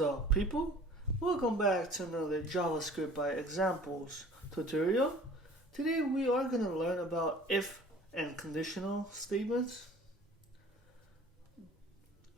What's up, people? Welcome back to another JavaScript by Examples tutorial. Today we are going to learn about if and conditional statements.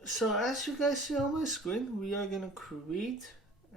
So as you guys see on my screen, we are going to create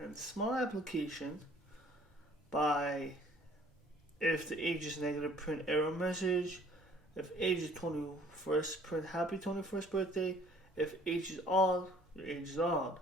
a small application by if the age is negative, print error message. If age is 21st, print happy 21st birthday. If age is odd, your age is odd.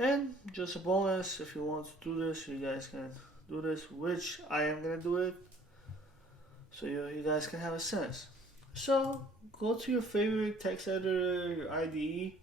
And just a bonus, if you want to do this, you guys can do this, which I am going to do it, so you guys can have a sense. So, go to your favorite text editor, your IDE,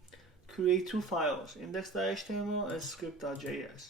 create two files, index.html and script.js.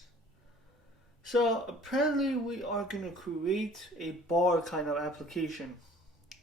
So, apparently we are going to create a bar kind of application.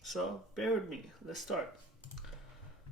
So, bear with me, let's start.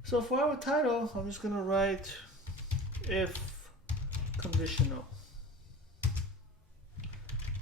So, for our title, I'm just going to write If-Conditional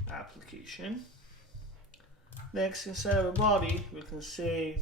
application. Next, inside of a body, we can say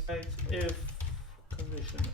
if conditional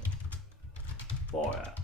bar app.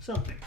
Something.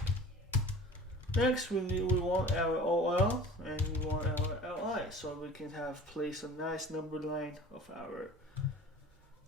Next, we want our OL and we want our LI, so we can have place a nice number line of our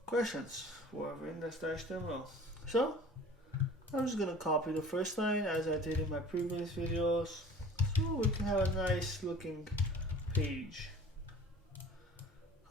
questions for our index.html. So I'm just gonna copy the first line as I did in my previous videos, so we can have a nice looking page.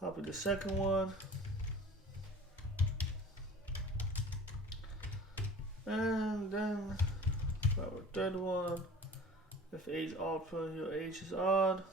Copy the second one, and then for our third one, if age odd, print your age is odd.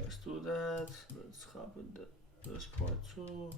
Let's do that. Let's copy this part too.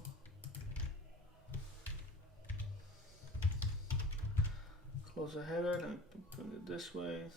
Close the header and bring it this way,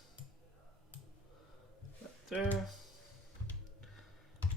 right there.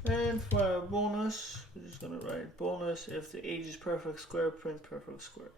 And for our bonus, we're just gonna write bonus if the age is perfect square, print perfect square.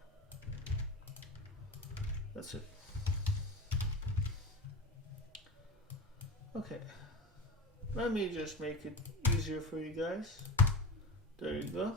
That's it. Okay, let me just make it easier for you guys. There you go.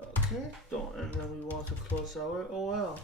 Okay, and then we want to close our OL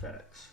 tags.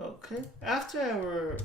Okay, after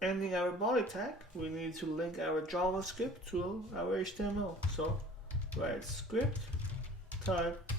ending our body tag, we need to link our JavaScript to our HTML. So write script type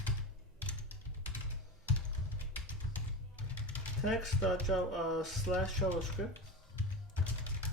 text.java/JavaScript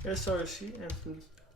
src and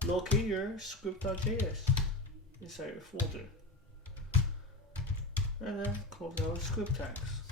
locate your script.js inside your folder. And then close our script tags.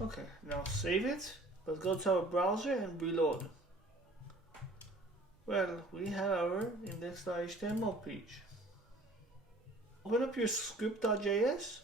Okay, now save it. Let's go to our browser and reload. Well, we have our index.html page. Open up your script.js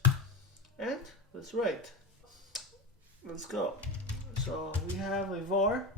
and let's write. Let's go. So we have a var,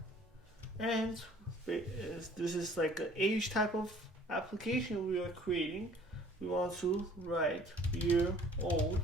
and this is like an age type of application we are creating. We want to write year old,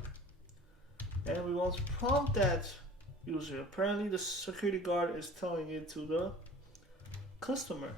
and we want to prompt that user. Apparently the security guard is telling it to the customer.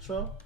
So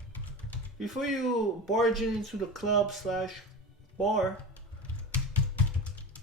before you barge into the club/bar,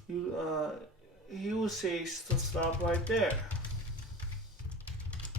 he will say stop right there,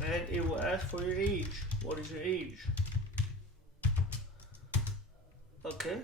and it will ask for your age. What is your age? Okay,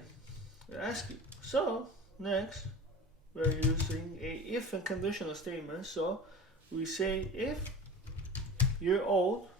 it asks you. So next, we're using a if and conditional statement. So we say if year old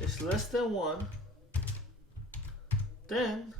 is less than 1, then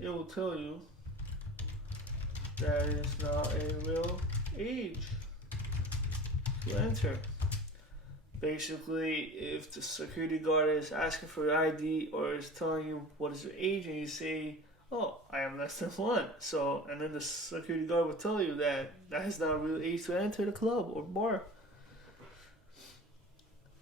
it will tell you that is not a real age to enter. Basically, if the security guard is asking for your ID or is telling you what is your age and you say, oh, I am less than 1, so, and then the security guard will tell you that that is not a real age to enter the club or bar.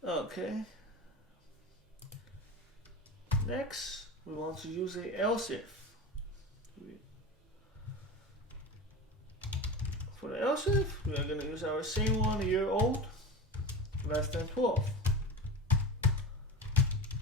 Okay. Next, we want to use a else if. For the else if, we are going to use our same one, year old, less than 12.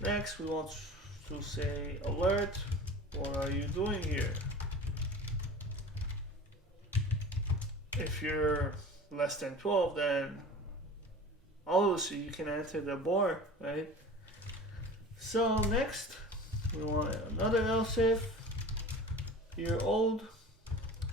Next, we want to say alert, what are you doing here? if you're less than 12, then obviously you can enter the bar, right? So next, we want another else if year old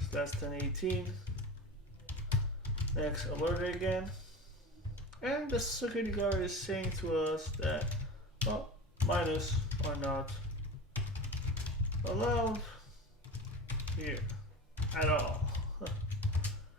is less than 18. Next, alert again. And the security guard is saying to us that, well, minors are not allowed here at all.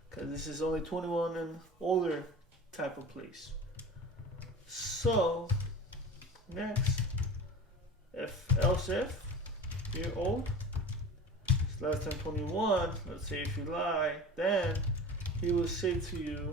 Because this is only 21 and older type of place. So, next, else if year old is less than 21, let's say if you lie, then he will say to you,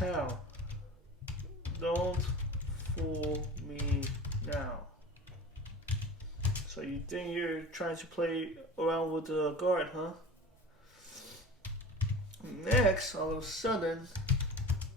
now, don't fool me now. So you think you're trying to play around with the guard, huh? Next, all of a sudden,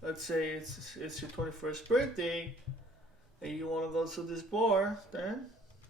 let's say it's your 21st birthday and you want to go to this bar, then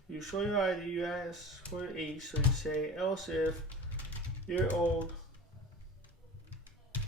you show your ID, you ask for your age, so you say else if year old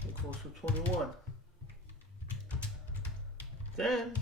equals to 21. Then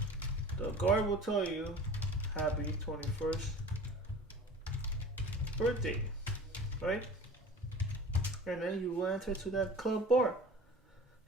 the guard will tell you happy 21st birthday, right? And then you will enter to that club bar.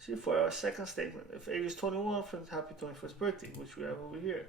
See, for our second statement, if age is 21, friends, happy 21st birthday, which we have over here.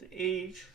If the age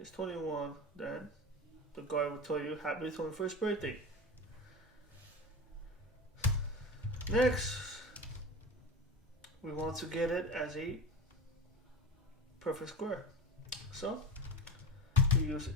is 21, then the guard will tell you happy 21st birthday. Next, we want to get it as a perfect square. So we use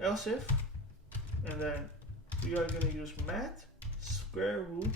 else if, and then we are going to use math square root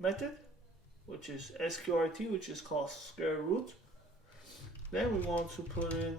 method, which is sqrt, which is called square root. Then we want to put in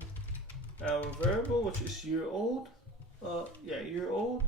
our variable, which is year old, year old,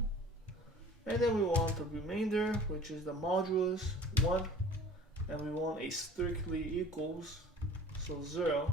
and then we want the remainder, which is the modulus 1, and we want a strictly equals, so 0.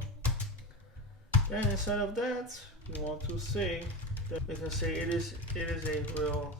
And inside of that, we want to say that we can say it is a real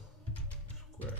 square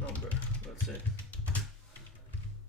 number. That's it.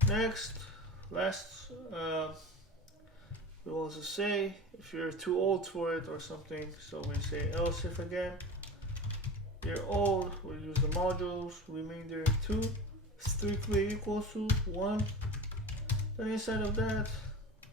Next, last, we want to say if you're too old for it or something, so we say else if again. You're old, we use the modules, remainder 2, strictly equals to 1. Then inside of that,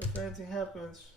if anything happens,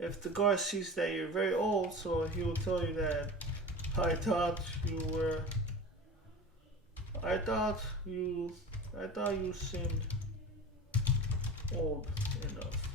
if the guard sees that you're very old, so he will tell you that I thought you seemed old enough.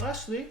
Lastly,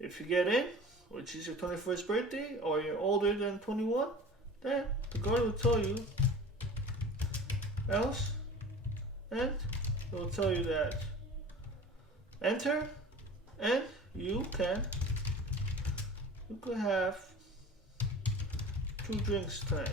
if you get in, which is your 21st birthday, or you're older than 21, then the guard will tell you else, and it will tell you that enter, and you could have 2 drinks tonight.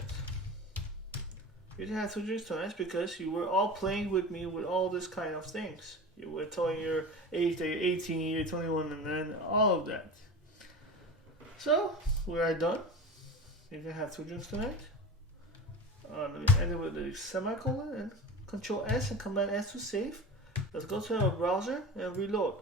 You didn't have 2 drinks tonight because you were all playing with me with all this kind of things. You were telling your age that you're 18, you're 21, and then all of that. So, we are done. You can have 2 drinks tonight. Let me end it with a semicolon and Control S and Command S to save. Let's go to our browser and reload.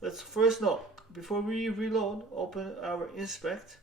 Let's first note, before we reload, open our inspect.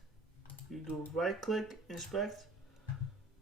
You do right click, inspect,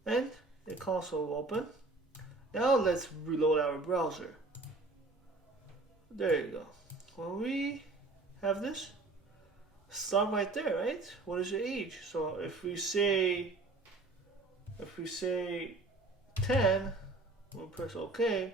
and a console will open. Now let's reload our browser. There you go. When we have this, start right there, right? What is your age? So if we say 10, we'll press OK,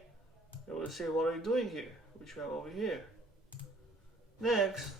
it will say what are you doing here, which we have over here. Next,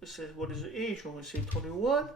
it says what is your age. When we say 21,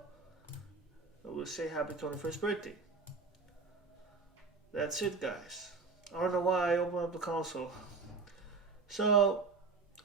it will say happy 21st birthday. That's it, guys. I don't know why I opened up the console. So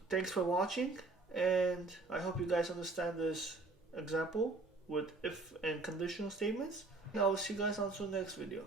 thanks for watching, and I hope you guys understand this example with if and conditional statements. And I will see you guys on to the next video.